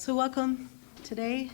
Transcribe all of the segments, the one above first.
So welcome today,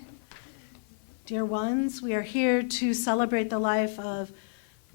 dear ones. We are here to celebrate the life of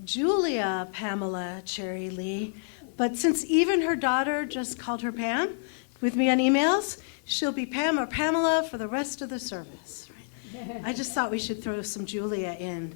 Julia Pamela Cherry Lee. But since even her daughter just called her Pam with me on emails, she'll be Pam or Pamela for the rest of the service. Right? I just thought we should throw some Julia in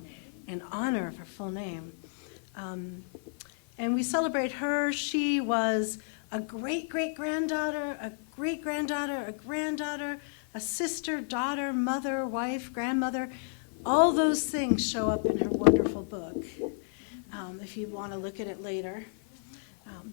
honor of her full name. And we celebrate her. She was a great-great-granddaughter, a great-granddaughter, a granddaughter, a sister, daughter, mother, wife, grandmother. All those things show up in her wonderful book, if you want to look at it later.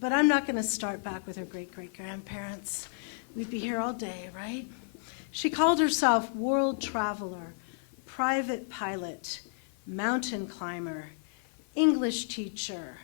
But I'm not going to start back with her great-great-grandparents. We'd be here all day, right? She called herself world traveler, private pilot, mountain climber, English teacher,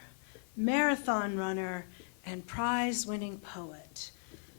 marathon runner, and prize-winning poet.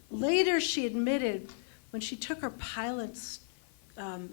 Later, she admitted when she took her pilot's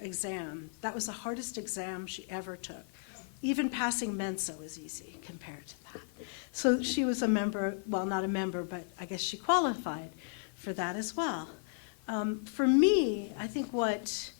exam, that was the hardest exam she ever took. Even passing Mensa was easy compared to that. So she was a member, well, not a member, but I guess she qualified for that as well. For me, I think what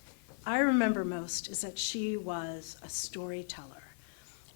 I remember most is that she was a storyteller.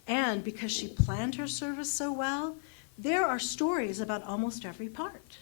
And because she planned her service so well, there are stories about almost every part.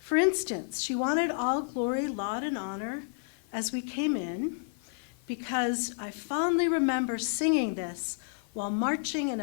For instance, she wanted all glory, laud, and honor as we came in, because I fondly remember singing this while marching as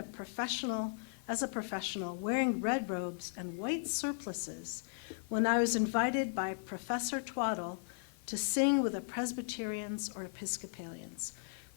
a professional, wearing red robes and white surplices, when I was invited by Professor Twaddle to sing with the Presbyterians or Episcopalians.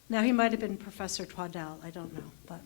Now, he might have been Professor Twaddell, I don't know, but...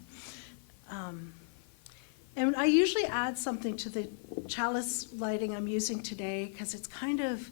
And I usually add something to the chalice lighting I'm using today because it's kind of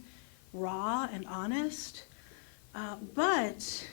raw and honest. But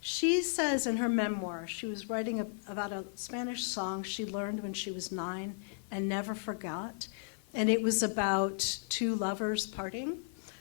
she says in her memoir, she was writing about a Spanish song she learned when she was 9 and never forgot. And it was about two lovers parting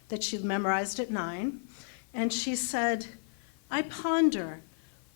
that she memorized at 9. And she said, "I ponder,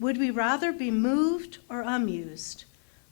would we rather be moved or amused?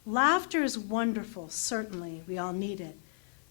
Laughter is wonderful, certainly, we all need it,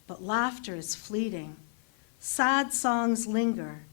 but laughter is fleeting. Sad songs linger,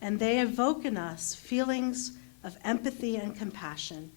and they evoke in us feelings of empathy and compassion.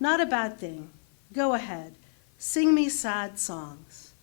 Not a bad thing. Go ahead, sing me sad songs."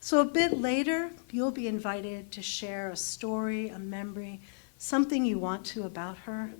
So a bit later, you'll be invited to share a story, a memory, something you want to about her.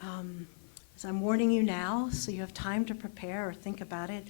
As I'm warning you now, so you have time to prepare or think about it.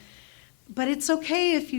But it's okay if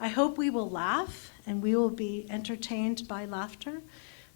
I hope we will laugh and we will be entertained by laughter,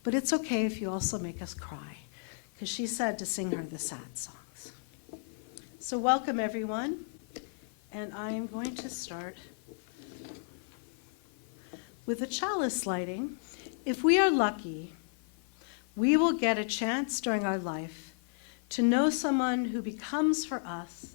but it's okay if you also make us cry, because she said to sing her the sad songs. So welcome, everyone, and I am going to start with the chalice lighting. If we are lucky, we will get a chance during our life to know someone who becomes for us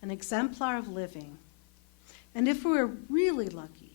an exemplar of living. And if we're really lucky,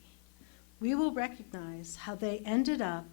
we will recognize how they ended up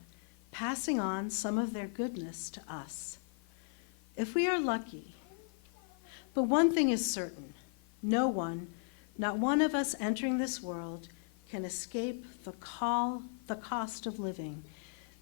passing on some of their goodness to us. If we are lucky. But one thing is certain, no one, not one of us entering this world, can escape the cost of living.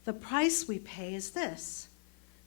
The price we pay is this: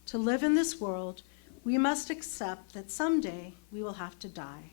to live in this world, we must accept that someday we will have to die.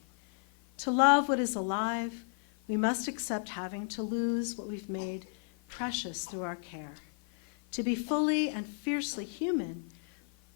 To love what is alive, we must accept having to lose what we've made precious through our care. To be fully and fiercely human,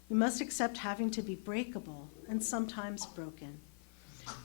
we must accept having to be breakable and sometimes broken.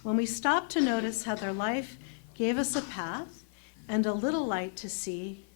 When we stop to notice how their life gave us a path and a little light to see,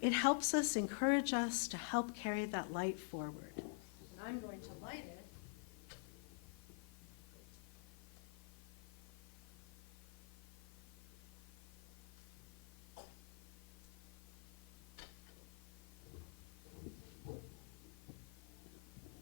it helps us, encourage us to help carry that light forward. And I'm going to light it.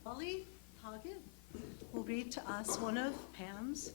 Molly Hoggett will read to us one of Pam's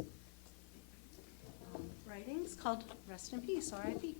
writings called Rest in Peace, R.I.P.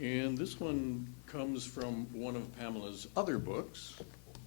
And this one comes from one of Pamela's other books,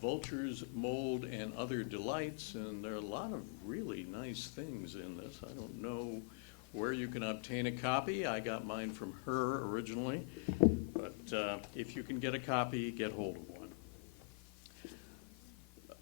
Vultures, Mold, and Other Delights, and there are a lot of really nice things in this. I don't know where you can obtain a copy. I got mine from her originally, but if you can get a copy, get hold of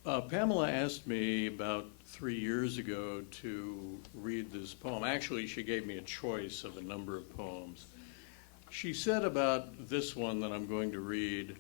one. Pamela asked me about 3 years ago to read this poem. Actually, she gave me a choice of a number of poems. She said about this one that I'm going to read,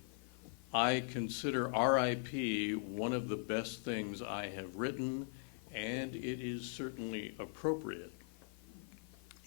I consider R.I.P. one of the best things I have written, and it is certainly appropriate.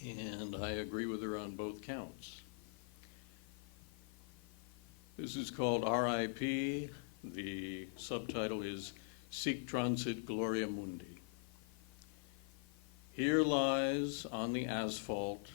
And I agree with her on both counts. This is called R.I.P. The subtitle is Sic Transit Gloria Mundi. Here lies on the asphalt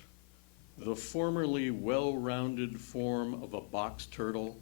the formerly well-rounded form of a box turtle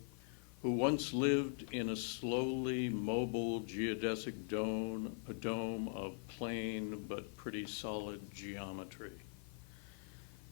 who once lived in a slowly mobile geodesic dome, a dome of plain but pretty solid geometry.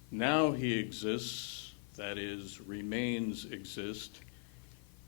Now he exists, that is, remains exist,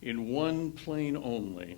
in one plane only,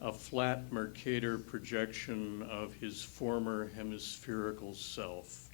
a flat Mercator projection of his former hemispherical self.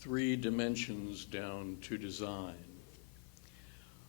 3 dimensions down to design.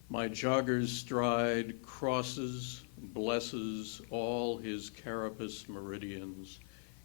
My jogger's stride crosses, blesses all his carapace meridians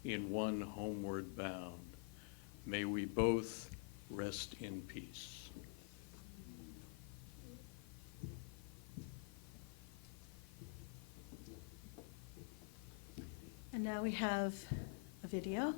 in one homeward bound. May we both rest in peace. And now we have a video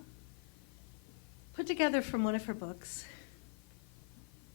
put together from one of her books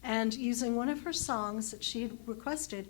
and using one of her songs that she had requested.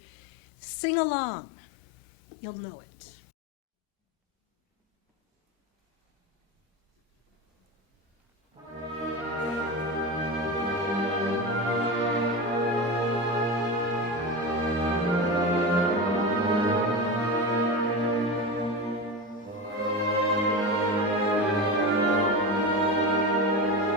Sing along. You'll know it.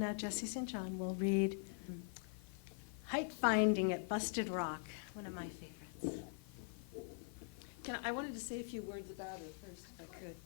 And now Jesse St. John will read Height Finding at Busted Rock, one of my favorites. I wanted to say a few words about it first, if I could.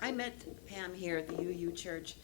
I met Pam here at the UU Church,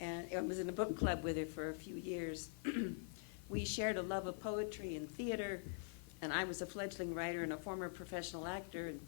and I was in a book club with her for a few years. We shared a love of poetry and theater, and I was a fledgling writer and a former professional actor, and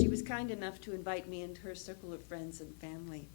she was kind enough to invite me into her circle of friends and family.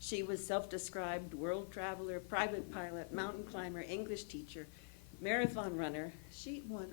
She was self-described world traveler, private pilot, mountain climber, English teacher, marathon runner. She won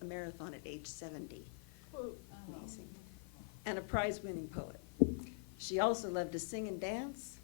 a marathon at age 70. Amazing. And a prize-winning poet. She also loved to sing and dance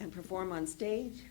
and perform on stage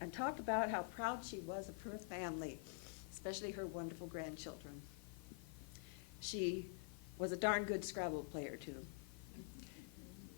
and talk about how proud she was of her family, especially her wonderful grandchildren. She was a darn good Scrabble player, too.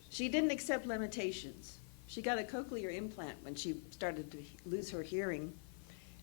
She didn't accept limitations. She got a cochlear implant when she started to lose her hearing.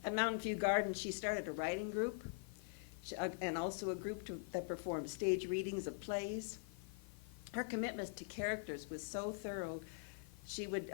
At Mountain View Gardens, she started a writing group and also a group that performed stage readings of plays. Her commitment to characters was so thorough, she would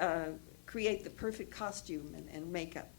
create the perfect costume and makeup.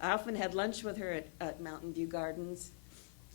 I often had lunch with her at Mountain View Gardens,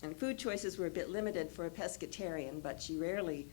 and food choices were a bit limited for a pescatarian, but she rarely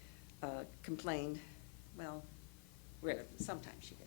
complained. Well, sometimes she did.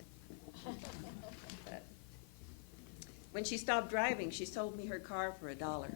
But when she stopped driving, she sold me her car for $1.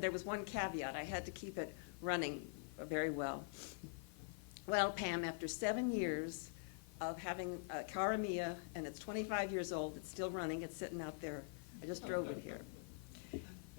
There was one caveat. I had to keep it running very well. Well, Pam, after 7 years of having a Caramia, and it's 25 years old, it's still running, it's sitting out there. I just drove it here.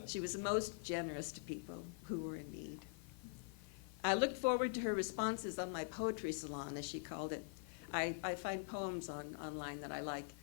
She was the most generous to people who were in need. I looked forward to her responses on my poetry salon, as she called it. I find poems online that I like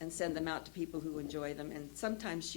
and send them out to people who enjoy them, and sometimes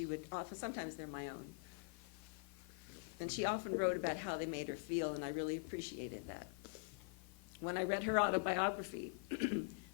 sometimes they're my own. And she often wrote about how they made her feel, and I really appreciated that. When I read her autobiography,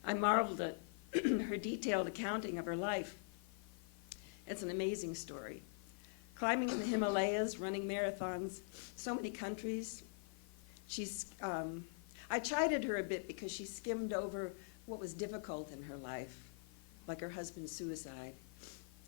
I marveled at her detailed accounting of her life. It's an amazing story. Climbing in the Himalayas, running marathons, so many countries. I chided her a bit because she skimmed over what was difficult in her life, like her husband's suicide.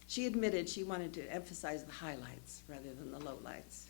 She admitted she wanted to emphasize the highlights rather than the lowlights.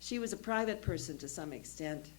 She was a private person to some extent.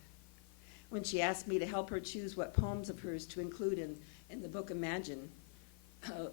When she asked me to help her choose what poems of hers to include in the book Imagine,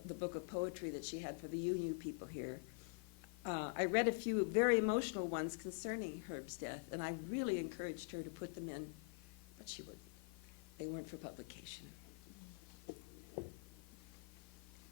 the book of poetry that she had for the UU people here, I read a few very emotional ones concerning Herb's death, and I really encouraged her to put them in, but she wouldn't. They weren't for publication.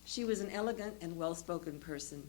She was an elegant and well-spoken person,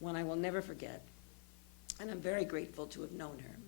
one I will never forget, and I'm very grateful to have known her.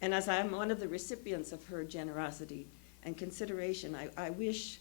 And as I'm one of the recipients of her generosity and consideration, I wish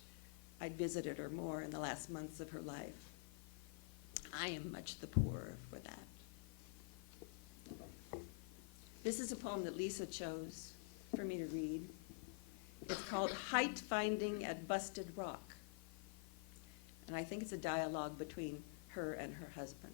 I'd visited her more in the last months of her life. I am much the poorer for that. This is a poem that Lisa chose for me to read. It's called Height Finding at Busted Rock. And I think it's a dialogue between her and her husband.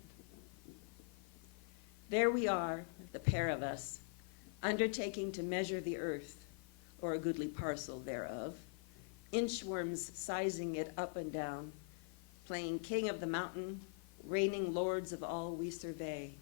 There we are, the pair of us, undertaking to measure the earth, or a goodly parcel thereof, inchworms sizing it up and down, playing king of the mountain, reigning lords of all we survey.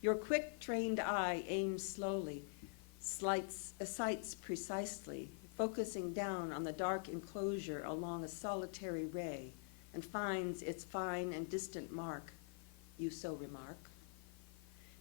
Your quick trained eye aims slowly, sights precisely, focusing down on the dark enclosure along a solitary ray, and finds its fine and distant mark, you so remark.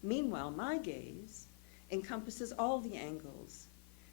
Meanwhile, my gaze encompasses all the angles,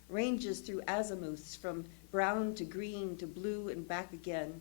ranges through azimuths from brown to green to blue and back again,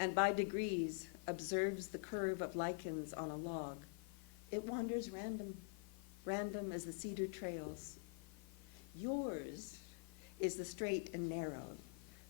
and by degrees observes the curve of lichens on a log. It wanders random as the cedar trails. Yours is the straight and narrow,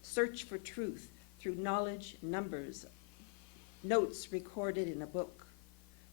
search for truth through knowledge, numbers, notes recorded in a book.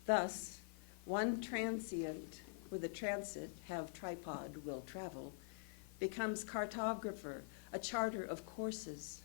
Thus, one transient with a transit, have tripod, will travel, becomes cartographer, a charter of courses.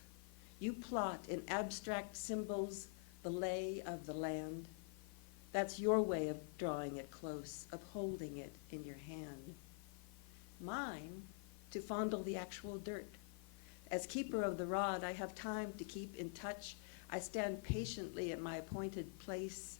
You plot in abstract symbols the lay of the land. That's your way of drawing it close, of holding it in your hand. Mine, to fondle the actual dirt, As keeper of the rod, I have time to keep in touch. I stand patiently at my appointed place,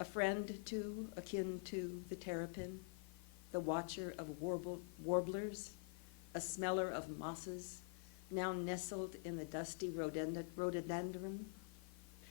a friend to, akin to the terrapin, the watcher of warblers, a smeller of mosses, now nestled in the dusty rhododendron,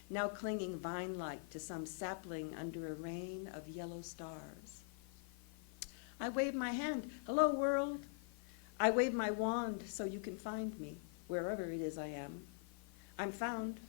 now clinging vine-like to some sapling under a rain of yellow stars. I wave my hand, hello world. I wave my wand so you can find me, wherever it is I am. I'm found.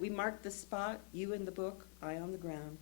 We mark the spot, you in the book, I on the ground.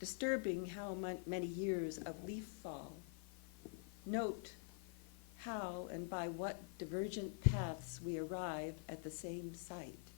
Disturbing how many years of leaf fall. Note how and by what divergent paths we arrive at the same site.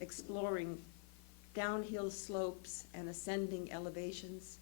Exploring downhill slopes and ascending elevations.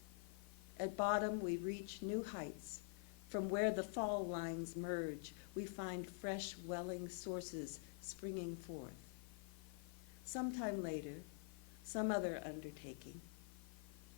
At bottom, we reach new heights. From where the fall lines merge, we find fresh welling sources springing forth. Sometime later, some other undertaking,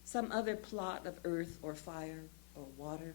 some other plot of earth or fire or water,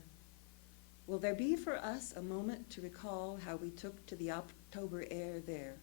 will there be for us a moment to recall how we took to the October air there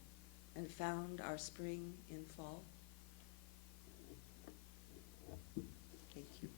and found our spring in fall? Thank you.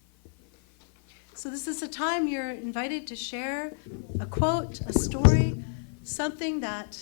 So this is a time you're invited to share a quote, a story, something that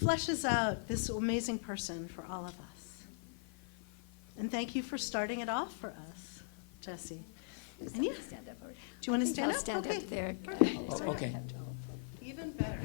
fleshes out this amazing person for all of us. And thank you for starting it off for us, Jessie. And you, Stand up. do you want to stand I'll up? stand Okay. up there. Perfect. Oh, okay. Even better.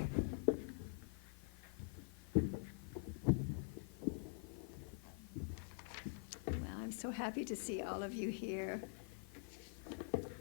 Well, I'm so happy to see all of you here.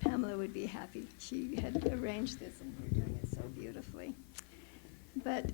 Pamela would be happy. She had arranged this and we're doing it so beautifully. But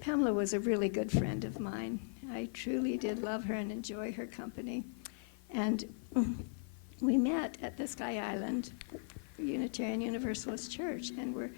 Pamela was a really good friend of mine. I truly did love her and enjoy her company. And we met at the Sky Island Unitarian Universalist Church, and we're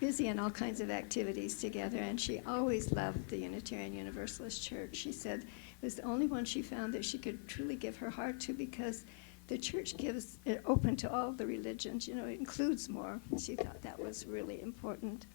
busy in all kinds of activities together, and she always loved the Unitarian Universalist Church. She said it was the only one she found that she could truly give her heart to, because the church gives it open to all the religions, you know, it includes more. She thought that was really important.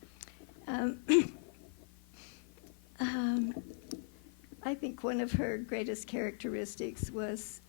I think one of her greatest characteristics was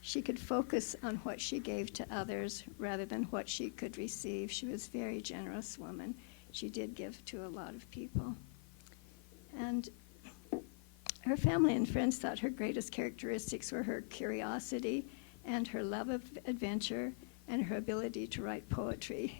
she could focus on what she gave to others rather than what she could receive. She was a very generous woman. She did give to a lot of people. And her family and friends thought her greatest characteristics were her curiosity and her love of adventure and her ability to write poetry.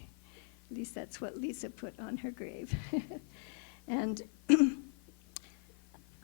At least that's what Lisa put on her grave. And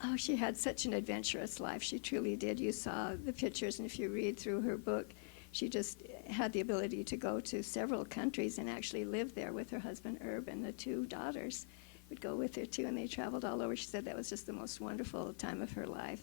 oh, she had such an adventurous life. She truly did. You saw the pictures, and if you read through her book, she just had the ability to go to several countries and actually live there with her husband, Herb, and the two daughters would go with her, too, and they traveled all over. She said that was just the most wonderful time of her life.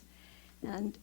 And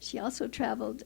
she also traveled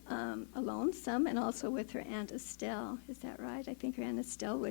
alone some, and also with her Aunt Estelle. Is that right? I think her Aunt Estelle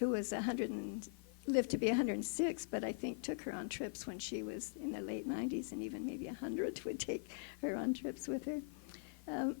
who was lived to be 106, but I think took her on trips when she was in the late 90s, and even maybe 100 would take her on trips with her.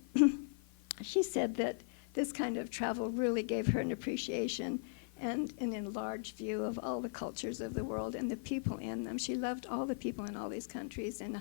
She said that this kind of travel really gave her an appreciation and an enlarged view of all the cultures of the world and the people in them. She loved all the people in all these countries and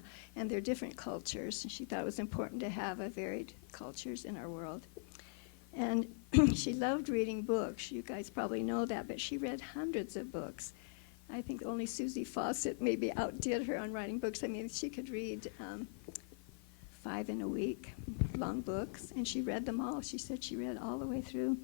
their different cultures. She thought it was important to have a varied cultures in our world. And she loved reading books. You guys probably know that, but she read hundreds of books. I think only Susie Fawcett maybe outdid her on writing books. I mean, she could read 5 in a week, long books, and she read them all. She said she read all the way through.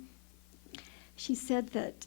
She said that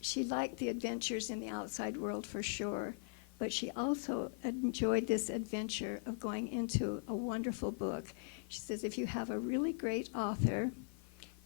she liked the adventures in the outside world for sure, but she also enjoyed this adventure of going into a wonderful book. She says if you have a really great author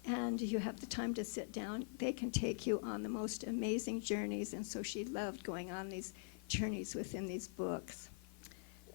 and you have the time to sit down, they can take you on the most amazing journeys, and so she loved going on these journeys within these books.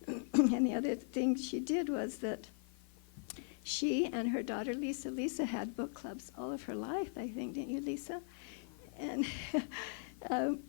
And the other thing she did was that she and her daughter Lisa had book clubs all of her life, I think, didn't you, Lisa? And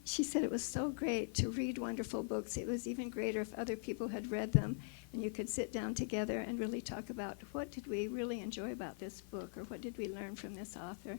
she said it was so great to read wonderful books. It was even greater if other people had read them, and you could sit down together and really talk about what did we really enjoy about this book, or what did we learn from this author.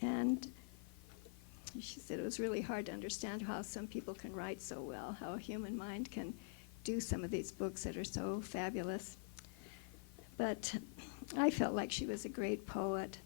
And she said it was really hard to understand how some people can write so well, how a human mind can do some of these books that are so fabulous. But I felt like she was a great poet.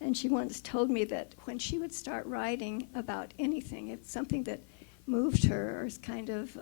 And she once told me that when she would start writing about anything, if something that moved her or kind of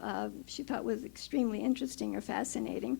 she thought was extremely interesting or fascinating,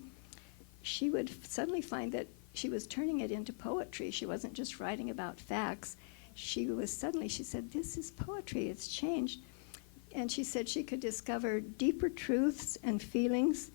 she would suddenly find that she was turning it into poetry. She wasn't just writing about facts. She said, this is poetry, it's changed. And she said she could discover deeper truths and feelings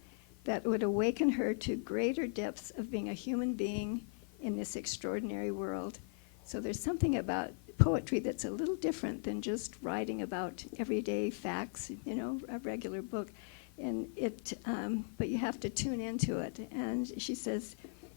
that would awaken her to greater depths of being a human being in this extraordinary world. So there's something about poetry that's a little different than just writing about everyday facts, a regular book. And but you have to tune into it. And she says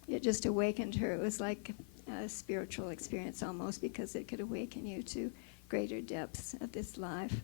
it just awakened her. It was like a spiritual experience almost, because it could awaken you to greater depths of this life.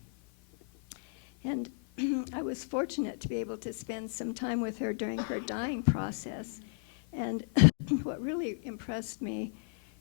And I was fortunate to be able to spend some time with her during her dying process. And what really impressed me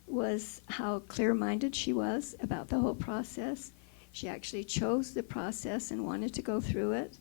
was how clear-minded she was about the whole process. She actually chose the process and wanted to go through it.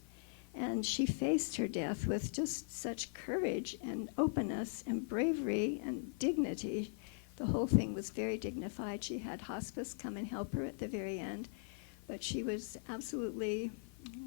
And she faced her death with just such courage and openness and bravery and dignity. The whole thing was very dignified. She had hospice come and help her at the very end. But she was absolutely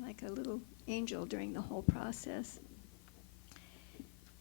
like a little angel during the whole process.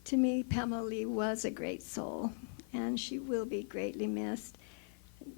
To me, Pamela Lee was a great soul, and she will be greatly missed.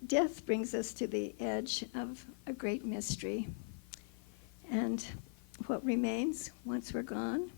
Death brings us to the edge of a great mystery. And what remains once we're gone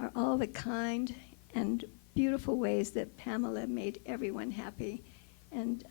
are all the kind and beautiful ways that Pamela made everyone happy. And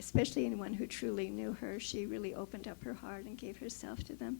especially anyone who truly knew her, she really opened up her heart and gave herself to them.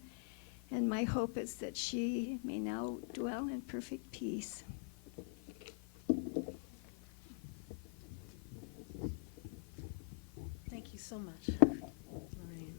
And my hope is that she may now dwell in perfect peace. Thank you so much, Lorraine.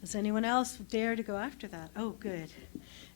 Does anyone else dare to go after that? Oh, good.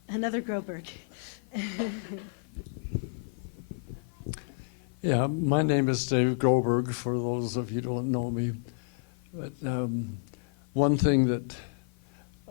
Another Groberg. Yeah, my name is Dave Groberg, for those of you who don't know me. But one thing that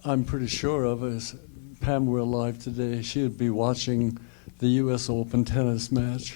I'm pretty sure of is Pam were alive today, she would be watching the U.S. Open tennis match.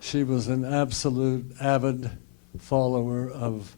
She was an absolute avid follower of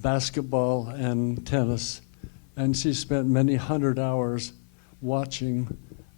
basketball and tennis, and she spent many hundred hours watching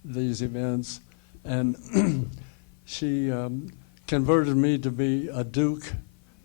these events. And she converted me to be a Duke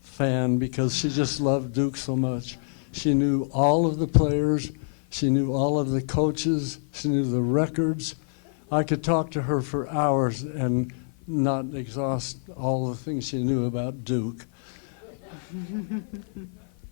fan because she just loved Duke so much. She knew all of the players. She knew all of the coaches. She knew the records. I could talk to her for hours and not exhaust all the things she knew about Duke.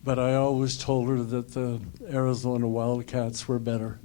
But I always told her that the Arizona Wildcats were better.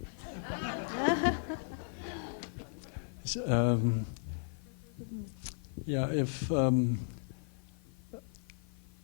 Yeah, if, one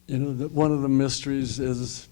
of the mysteries is,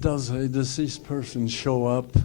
does a deceased person show up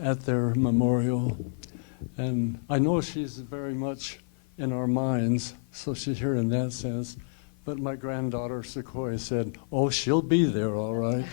at their memorial? And I know she's very much in our minds, so she's here in that sense. But my granddaughter, Sequoia, said, oh, she'll be there, all right.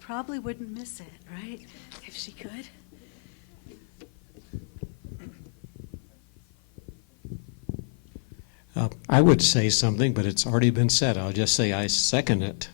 Probably wouldn't miss it, right? If she could. I would say something, but it's already been said. I'll just say I second it.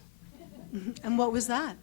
And what was that?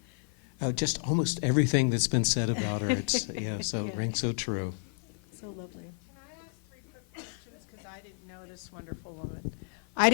Just almost everything that's been said about her. It's so Yeah. rings so true. So lovely. Can I ask 3 quick questions, because I didn't know this wonderful woman. I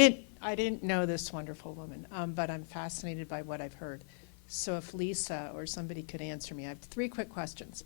didn't know this wonderful woman, but I'm fascinated by what I've heard. So if Lisa or somebody could answer me, I have 3 quick questions.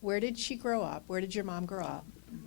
Where did she grow up? Where did your mom grow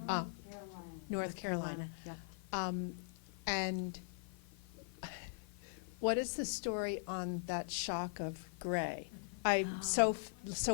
up? North Carolina. Yeah. And what is the story on that shock of gray? So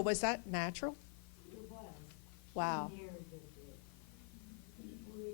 was that natural? It was. Wow. We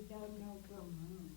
don't know from whom.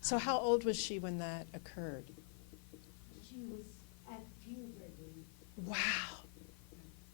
So how old was she when that occurred? She was at puberty, Wow.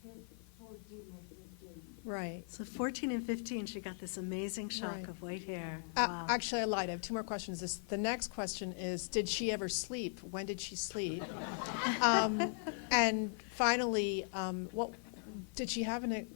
14 or 15. Right. So 14 and 15, she got this amazing shock Right. of white hair. Wow. Actually, I lied. I have two more questions. The next question is, did she ever sleep? When did she sleep? And finally, what did she have an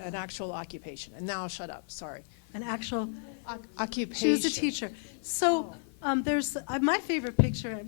actual occupation? And now I'll shut up. Sorry. An actual, Occupation. she was a teacher. So there's my favorite picture,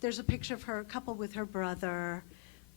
there's a picture of her, a couple with her brother.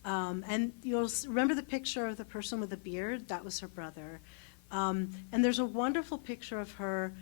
And you'll remember the picture of the person with the beard? That was her brother. And there's a wonderful picture of her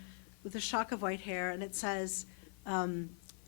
with a shock of white hair, and it says,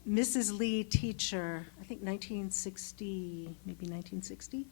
Mrs. Lee, teacher, I think 1960, maybe 1960.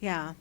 Yeah,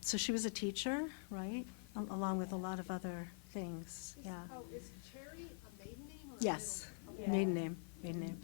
so she was a teacher, right? Along with a lot of other things, yeah. Oh, is Cherry a maiden name or Yes, Yeah. maiden name, maiden name.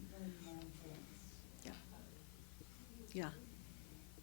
Yeah. Yeah.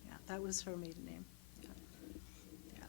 Yeah, that was her maiden name. Yeah. Yeah.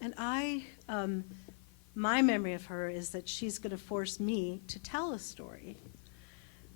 And my memory of her is that she's going to force me to tell a story.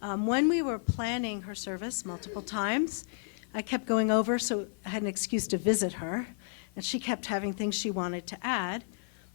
When we were planning her service multiple times, I kept going over, so I had an excuse to visit her, and she kept having things she wanted to add.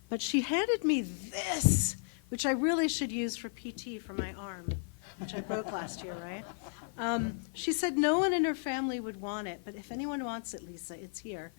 But she handed me this, which I really should use for PT for my arm, which I broke last year, right? She said no one in her family would want it, but if anyone wants it, Lisa, it's here.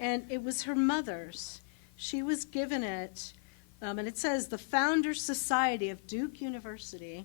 And it was her mother's. She was given it, and it says, the Founders Society of Duke University,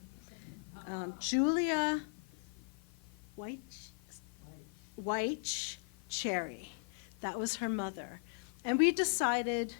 Julia White Cherry. That was her mother. And we decided,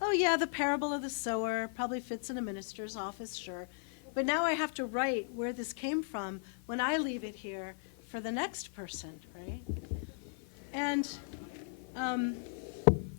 oh yeah, the parable of the sower probably fits in a minister's office, sure. But now I have to write where this came from when I leave it here for the next person, right? And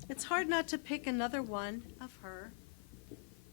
it's hard not to pick another one of her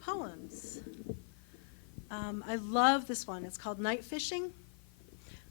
poems. I love this one. It's called Night Fishing.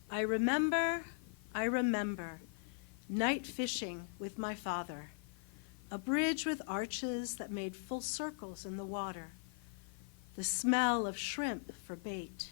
I remember, night fishing with my father, a bridge with arches that made full circles in the water, the smell of shrimp for bait,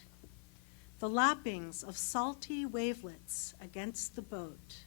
the lappings of salty wavelets against the boat,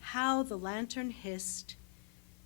how the lantern hissed,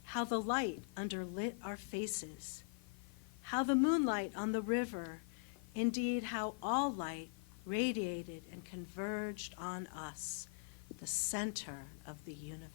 how the light underlit our faces, how the moonlight on the river, indeed how all light radiated and converged on us, the center of the universe.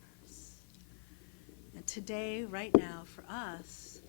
And today, right now, for us,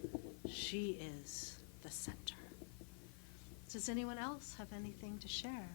she is the center. Does anyone else have anything to share?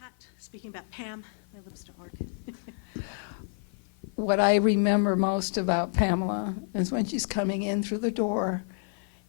Pat, speaking about Pam, my lips don't work. What I remember most about Pamela is when she's coming in through the door,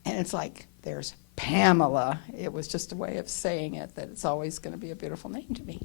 and it's like, there's Pamela. It was just a way of saying it, that it's always going to be a beautiful name to me.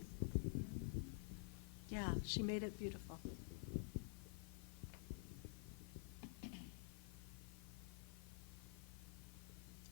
Yeah, she made it beautiful.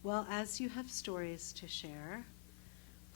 Well, as you have stories to share,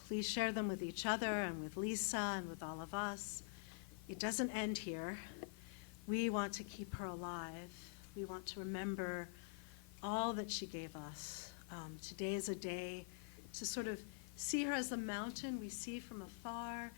please share them with each other and with Lisa and with all of us. It doesn't end here. We want to keep her alive. We want to remember all that she gave us. Today is a day to sort of see her as a mountain we see from afar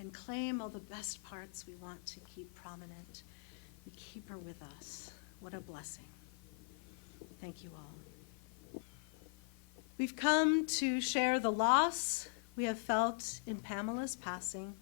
and claim all the best parts we want to keep prominent. We keep her with us. What a blessing. Thank you all. We've come to share the loss we have felt in Pamela's passing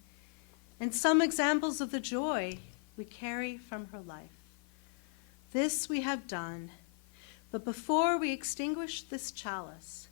and some examples of the joy we carry from her life. This we have done, but before we extinguish this chalice,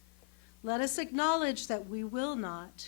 let us acknowledge that we will not,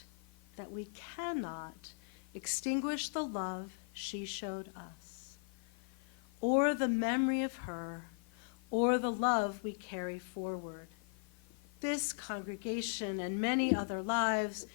that we cannot extinguish the love she showed us, or the memory of her, or the love we carry forward. This congregation and many other lives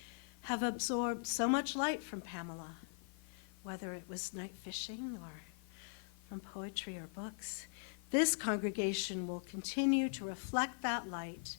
have absorbed so much light from Pamela, whether it was night fishing or from poetry or books. This congregation will continue to reflect that light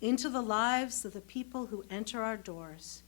into the lives of the people who enter our doors,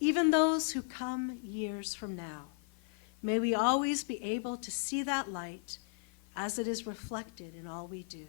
even those who come years from now. May we always be able to see that light as it is reflected in all we do,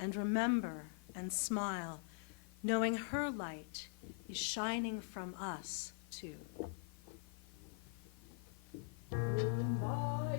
and remember and smile, knowing her light is shining from us too. In my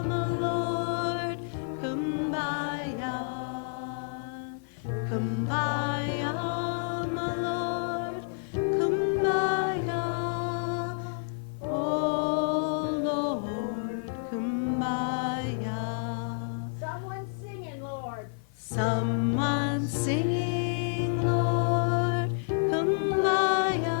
Someone singing, Lord, kumbaya.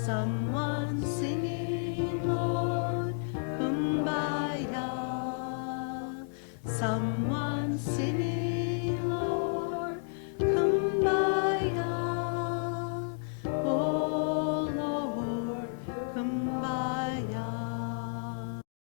Someone singing, Lord, kumbaya. Someone